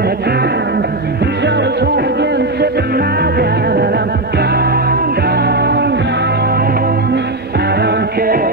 in the town. He's always home again, sipping my wine, and I'm gone, gone, gone. I don't care,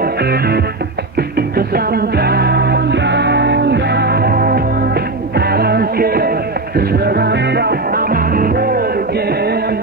'cause I'm gone, gone, gone. I don't care, 'cause where I'm from, I'm on the road again.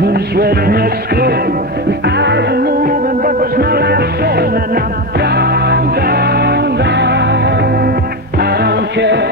Who's ready next school? His eyes are moving, but there's no last soul. And I'm gone, gone, gone. I don't care,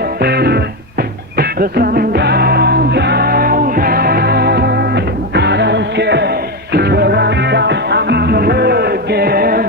'cause I'm gone, gone, gone. I don't care, 'cause where I'm from, I'm on the road again.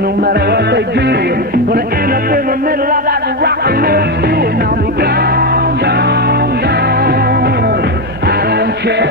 No matter what they do, gonna end up in the middle of that rock and roll stew, and I'll be gone, gone, gone. I don't care,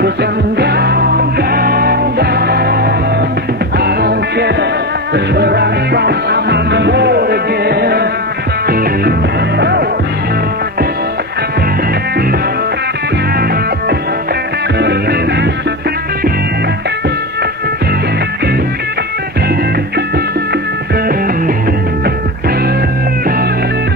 'cause I'm gone, gone, gone. I don't care, 'cause where I'm from, I'm on the road again. Oh.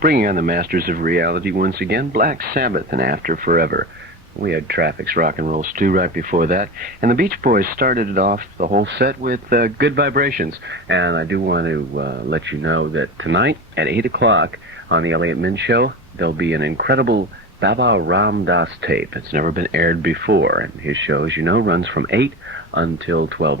Bringing on the masters of reality once again, Black Sabbath and After Forever. We had Traffic's Rock and Roll Stew right before that, and the Beach Boys started it off, the whole set, with Good Vibrations. And I do want to let you know that tonight at 8 o'clock on the Elliot Mint Show, there'll be an incredible Baba Ram Das tape. It's never been aired before, and his show, as you know, runs from 8 until 12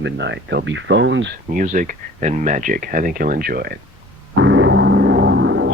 midnight. There'll be phones, music, and magic. I think you'll enjoy it.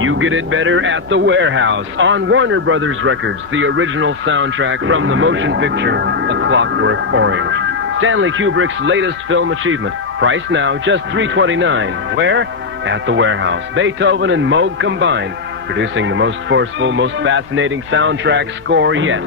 You get it better at The Warehouse on Warner Brothers Records, the original soundtrack from the motion picture A Clockwork Orange. Stanley Kubrick's latest film achievement. Price now just $3.29. Where? At The Warehouse. Beethoven and Moog combined, producing the most forceful, most fascinating soundtrack score yet.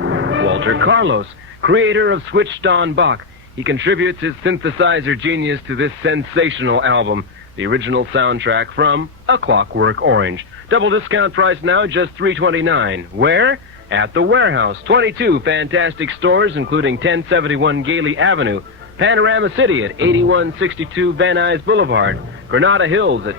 Walter Carlos, creator of Switched On Bach. He contributes his synthesizer genius to this sensational album, the original soundtrack from A Clockwork Orange. Double discount price now, just $3.29. Where? At The Warehouse. 22 fantastic stores, including 1071 Gailey Avenue, Panorama City at 8162 Van Nuys Boulevard, Granada Hills at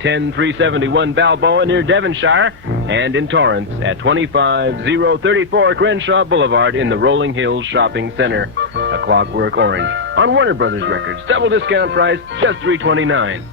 10371 Balboa near Devonshire, and in Torrance at 25034 Crenshaw Boulevard in the Rolling Hills Shopping Center. A Clockwork Orange on Warner Brothers Records. Double discount price, just $3.29.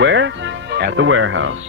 Where? At The Warehouse.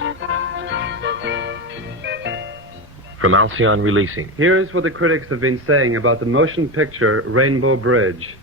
From Alcyon Releasing. Here's what the critics have been saying about the motion picture Rainbow Bridge.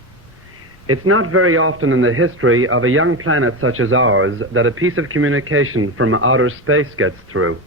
It's not very often in the history of a young planet such as ours that a piece of communication from outer space gets through.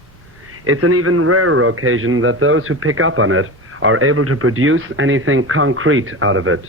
It's an even rarer occasion that those who pick up on it are able to produce anything concrete out of it,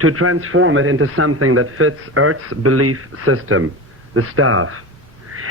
to transform it into something that fits Earth's belief system, the staff.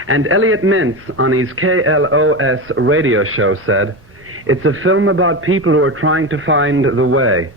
And Elliot Mintz on his KLOS radio show said, "It's a film about people who are trying to find the way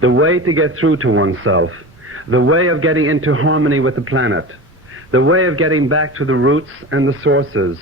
to get through to oneself, the way of getting into harmony with the planet, the way of getting back to the roots and the sources."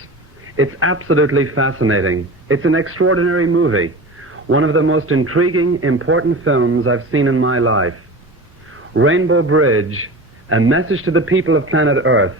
It's absolutely fascinating. It's an extraordinary movie, one of the most intriguing, important films I've seen in my life. Rainbow Bridge, a message to the people of planet Earth,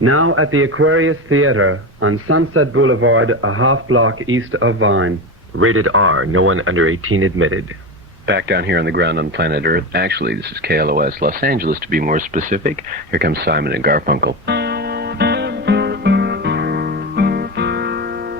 now at the Aquarius Theater on Sunset Boulevard, a half block east of Vine. Rated R, no one under 18 admitted. Back down here on the ground on planet Earth. Actually, this is KLOS Los Angeles, to be more specific. Here comes Simon and Garfunkel.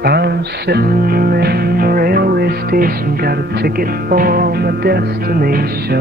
I'm sitting in the railway station, got a ticket for my destination.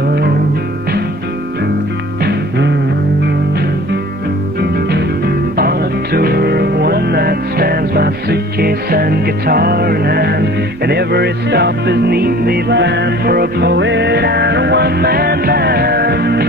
On a tour of one-night stands, my suitcase and guitar in hand, and every stop is neatly planned for a poet and a one-man band.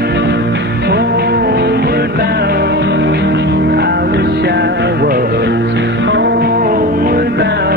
Homeward bound, I wish I was homeward bound.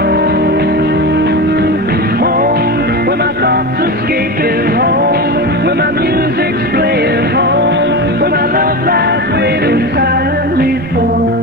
Home, where my thoughts escaping, home, where my music's playing, home, where my love lies waiting silently for me.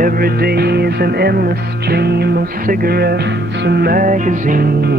Every day is an endless stream of cigarettes and magazines.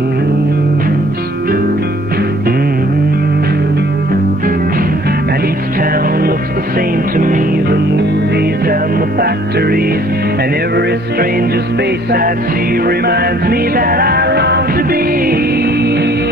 And each town looks the same to me, the movies and the factories, and every stranger's face I see reminds me that I long to be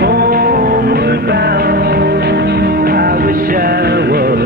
homeward bound. I wish I was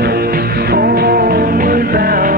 homeward bound.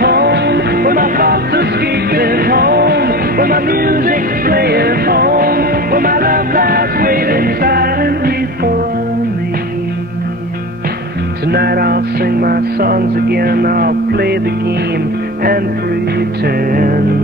Home, where my thoughts escaping, home, where my music's playing, home, where my love lies waiting silently for me. Tonight I'll sing my songs again, I'll play the game and pretend.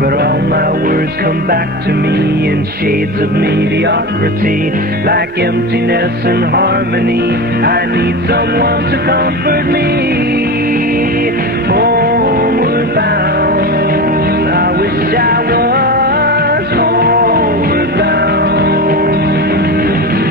But all my words come back to me in shades of mediocrity, like emptiness and harmony. I need someone to comfort me. Homeward bound, I wish I was homeward bound.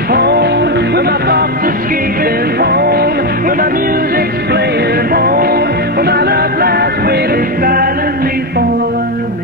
Home, where my thoughts escaping, home, where my music's playing, home, where my love lies waiting silently for me.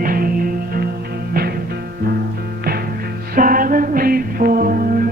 Silently for me.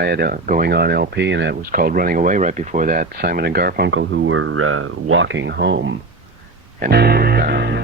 I had a Going On LP, and it was called Running Away. Right before that, Simon and Garfunkel, who were walking home and homeward bound.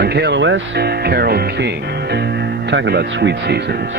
On KLOS, Carole King, talking about sweet seasons.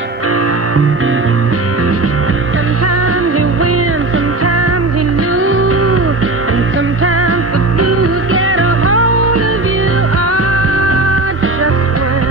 Sometimes you win, sometimes you lose, and sometimes the blues get a hold of you. Ah, just when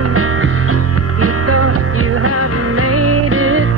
you thought you had made it.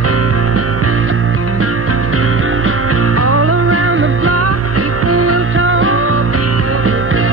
All around the block, people will talk.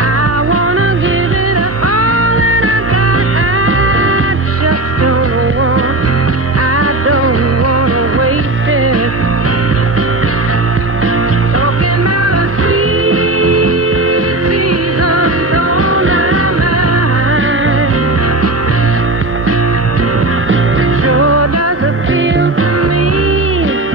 I wanna give it all that I got. I just don't want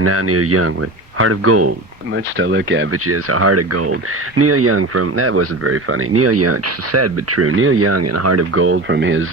And now Neil Young with Heart of Gold. Much to look at, but she has a heart of gold. Neil Young that wasn't very funny. Neil Young, sad but true. Neil Young and Heart of Gold from his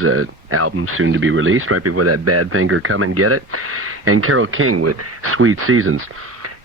album soon to be released, right before that Bad Finger, Come and Get It. And Carole King with Sweet Seasons.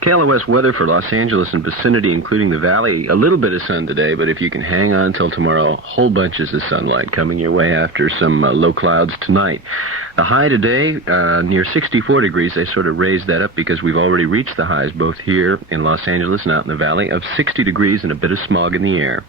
KLOS weather for Los Angeles and vicinity, including the valley. A little bit of sun today, but if you can hang on till tomorrow, whole bunches of sunlight coming your way after some low clouds tonight. The high today, near 64 degrees. They sort of raised that up because we've already reached the highs, both here in Los Angeles and out in the valley, of 60 degrees and a bit of smog in the air.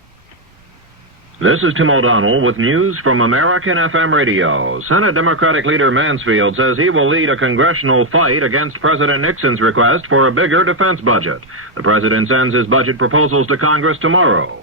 This is Tim O'Donnell with news from American FM Radio. Senate Democratic leader Mansfield says he will lead a congressional fight against President Nixon's request for a bigger defense budget. The president sends his budget proposals to Congress tomorrow.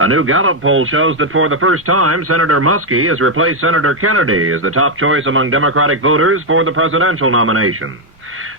A new Gallup poll shows that for the first time, Senator Muskie has replaced Senator Kennedy as the top choice among Democratic voters for the presidential nomination.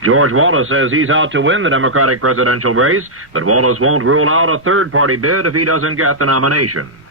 George Wallace says he's out to win the Democratic presidential race, but Wallace won't rule out a third-party bid if he doesn't get the nomination.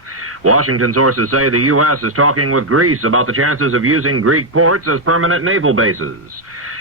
Washington sources say the U.S. is talking with Greece about the chances of using Greek ports as permanent naval bases.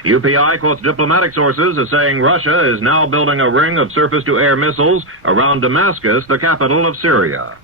UPI quotes diplomatic sources as saying Russia is now building a ring of surface-to-air missiles around Damascus, the capital of Syria.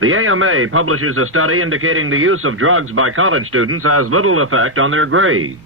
The AMA publishes a study indicating the use of drugs by college students has little effect on their grades.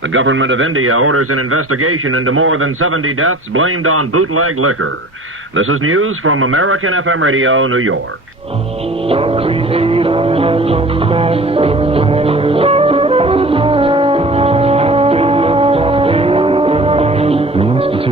The government of India orders an investigation into more than 70 deaths blamed on bootleg liquor. This is news from American FM Radio, New York.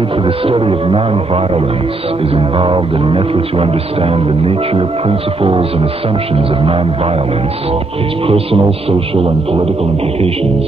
For the Study of Nonviolence is involved in an effort to understand the nature, principles, and assumptions of nonviolence, its personal, social, and political implications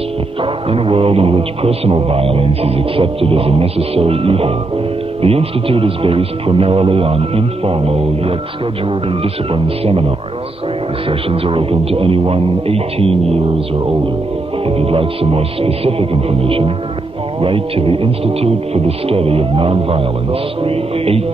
in a world in which personal violence is accepted as a necessary evil. The Institute is based primarily on informal, yet scheduled and disciplined seminars. The sessions are open to anyone 18 years or older. If you'd like some more specific information, write to the Institute for the Study of Nonviolence,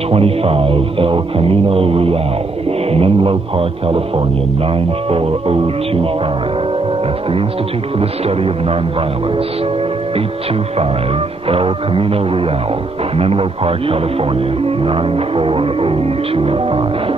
825 El Camino Real, Menlo Park, California, 94025. That's the Institute for the Study of Nonviolence, 825 El Camino Real, Menlo Park, California, 94025.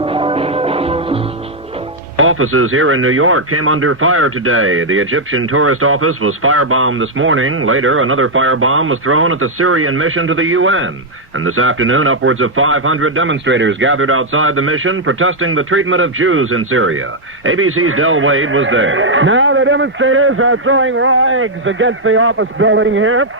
Offices here in New York came under fire today. The Egyptian tourist office was firebombed this morning. Later, another firebomb was thrown at the Syrian mission to the UN. And this afternoon, upwards of 500 demonstrators gathered outside the mission protesting the treatment of Jews in Syria. ABC's Del Wade was there. Now the demonstrators are throwing raw eggs against the office building here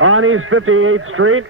on East 58th Street.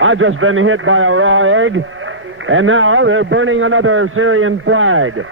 I've just been hit by a raw egg, and now they're burning another Syrian flag.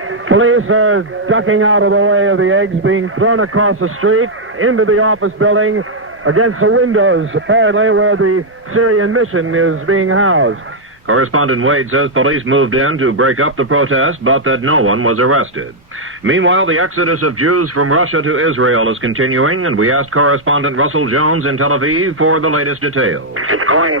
Police are ducking out of the way of the eggs being thrown across the street into the office building against the windows, apparently where the Syrian mission is being housed. Correspondent Wade says police moved in to break up the protest, but that no one was arrested. Meanwhile, the exodus of Jews from Russia to Israel is continuing, and we asked correspondent Russell Jones in Tel Aviv for the latest details. It's going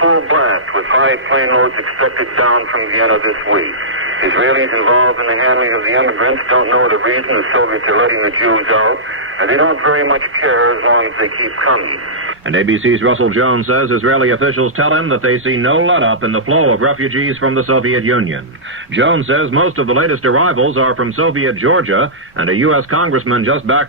full blast with 5 plane loads expected down from Vienna this week. Israelis involved in the handling of the immigrants don't know the reason the Soviets are letting the Jews out, and they don't very much care as long as they keep coming. And ABC's Russell Jones says Israeli officials tell him that they see no let-up in the flow of refugees from the Soviet Union. Jones says most of the latest arrivals are from Soviet Georgia, and a U.S. congressman just back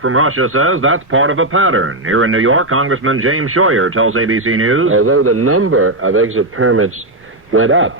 from Russia says that's part of a pattern. Here in New York, Congressman James Scheuer tells ABC News, although the number of exit permits went up,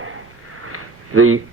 the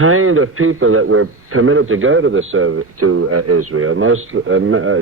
kind of people that were permitted to go to Israel, most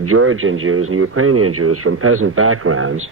Georgian Jews and Ukrainian Jews from peasant backgrounds,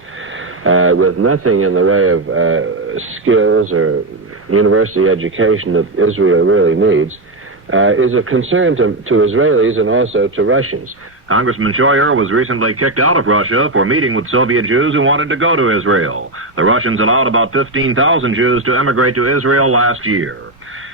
with nothing in the way of skills or university education that Israel really needs, is a concern to Israelis and also to Russians. Congressman Scheuer was recently kicked out of Russia for meeting with Soviet Jews who wanted to go to Israel. The Russians allowed about 15,000 Jews to emigrate to Israel last year.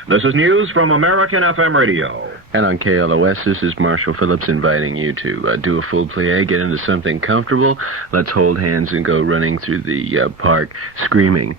This is news from American FM Radio. And on KLOS, this is Marshall Phillips inviting you to do a full plie, get into something comfortable. Let's hold hands and go running through the park screaming.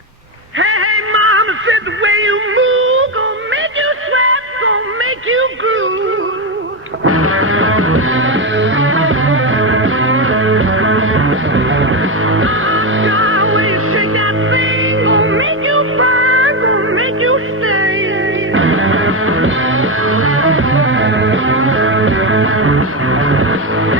Hey, hey, Mama said the way you move gonna make you sweat, gonna make you groove.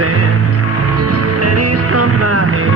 sand. And he's from my head.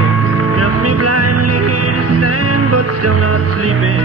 Left me blindly in the sand, but still not sleeping.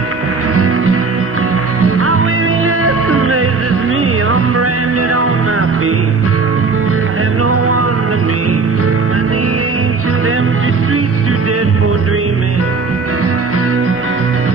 How weariness amazes me. I'm branded on my feet. I have no one to meet. And the ancient empty streets too dead for dreaming.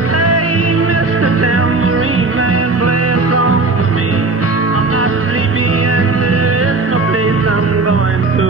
Hey, Mr. Tambourine Man, play a song for me. I'm not sleepy and there is no place I'm going to.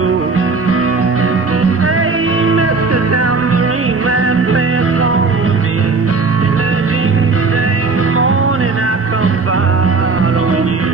Hey, Mr. Tambourine Man, play a song for me. In the jingle jangle morning I come following you.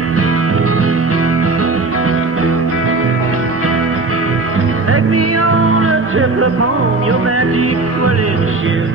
Take me on a trip upon your magic swirling ship.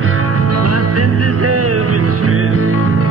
My senses have been stripped.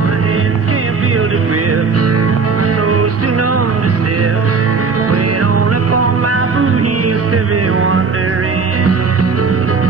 My hands can't feel the grip. My soul's too numb to step. Wait only for my boot heels to be wandering.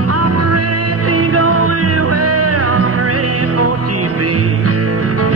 I'm ready to go anywhere. I'm ready for TV.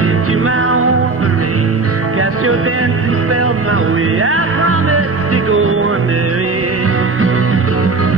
Into my own parade. Cast your dancing spell my way. I promise to go wandering.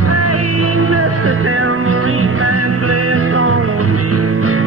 Hey, Mr. Tambourine Man, play a song with me.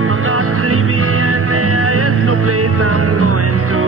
I'm not sleepy and there is no place I'm going to.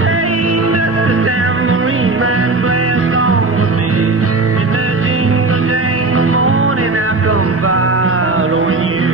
Hey, Mr. Tambourine Man, play a song with me. In the jingle jangle morning I come following you.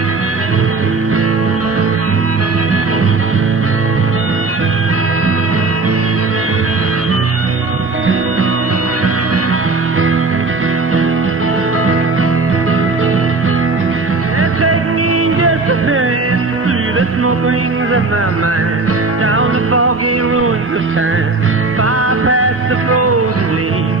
Take me just a minute through the smoke rings of my mind, down the foggy ruins of time, far past the frozen leaves,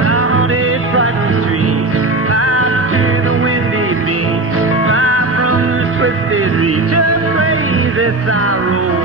down a frightened street, out to the windy beach, far from the twisted reach of crazy sorrow.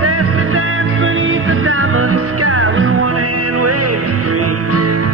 There's the dance beneath the diamond sky with one hand waving free,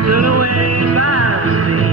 stood away by the sea,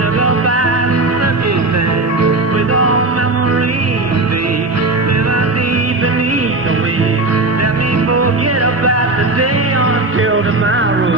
took a by the lucky thing, with all memories fade, never deep beneath the waves. Let me forget about the day until tomorrow.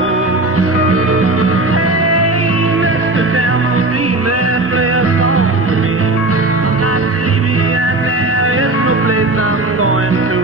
Hey, Mr. Tambourine Man, play a song for me. I'm not sleepy and there is no place I'm going to.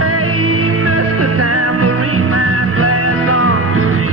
Hey, Mr. Tambourine Man, play a song for me.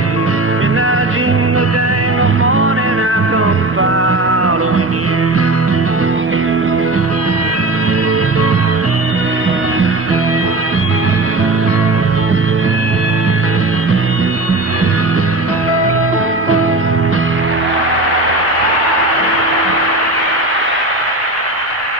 In the jingle jangle morning I come following you.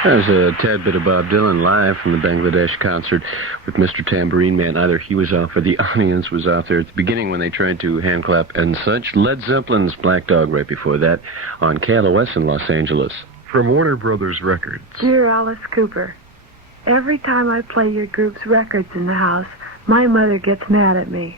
There's a tad bit of Bob Dylan live from the Bangladesh concert with Mr. Tambourine Man. Either he was off or the audience was out there at the beginning when they tried to hand clap and such. Led Zeppelin's Black Dog right before that on KLOS in Los Angeles. From Warner Brothers Records. Dear Alice Cooper, every time I play your group's records in the house, my mother gets mad at me.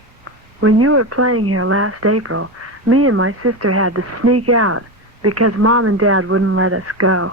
When you were playing here last April, me and my sister had to sneak out because Mom and Dad wouldn't let us go.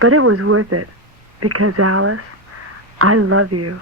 But it was worth it, because, Alice, I love you.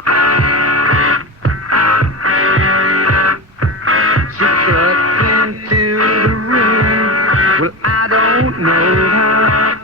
She crept into the room. Well, I don't know how,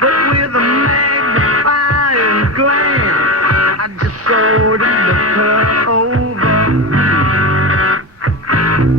but with a magnifying glance, I just sort of looked her over.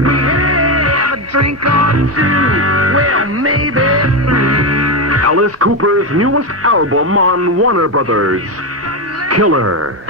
We have a drink or two, well, maybe three. Alice Cooper's newest album on Warner Brothers, Killer.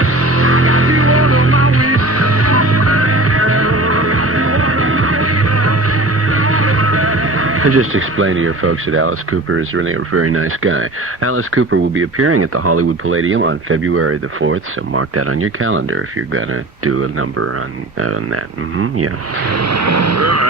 I just explained to your folks that Alice Cooper is really a very nice guy. Alice Cooper will be appearing at the Hollywood Palladium on February the 4th, so mark that on your calendar if you're going to do a number on that.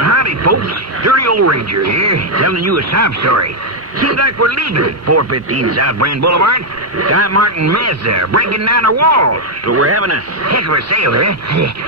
Howdy, folks. Dirty old Ranger here, telling you a sob story. Seems like we're leaving 415 South Brand Boulevard. Got Martin Mez there, breaking down our walls. So we're having a heck of a sale here.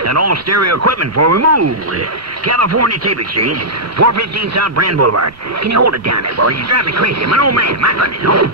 And all stereo equipment before we move. California Tape Exchange, 415 South Brand Boulevard. Can you hold it down there, boy? You drive me crazy. I'm an old man. My goodness. Oh,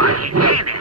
I can't stand it.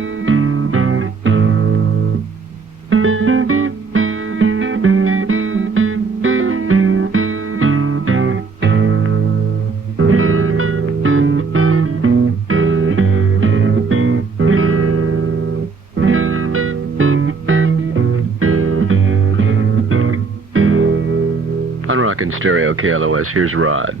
On Rockin' Stereo KLOS, here's Rod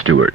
Stewart.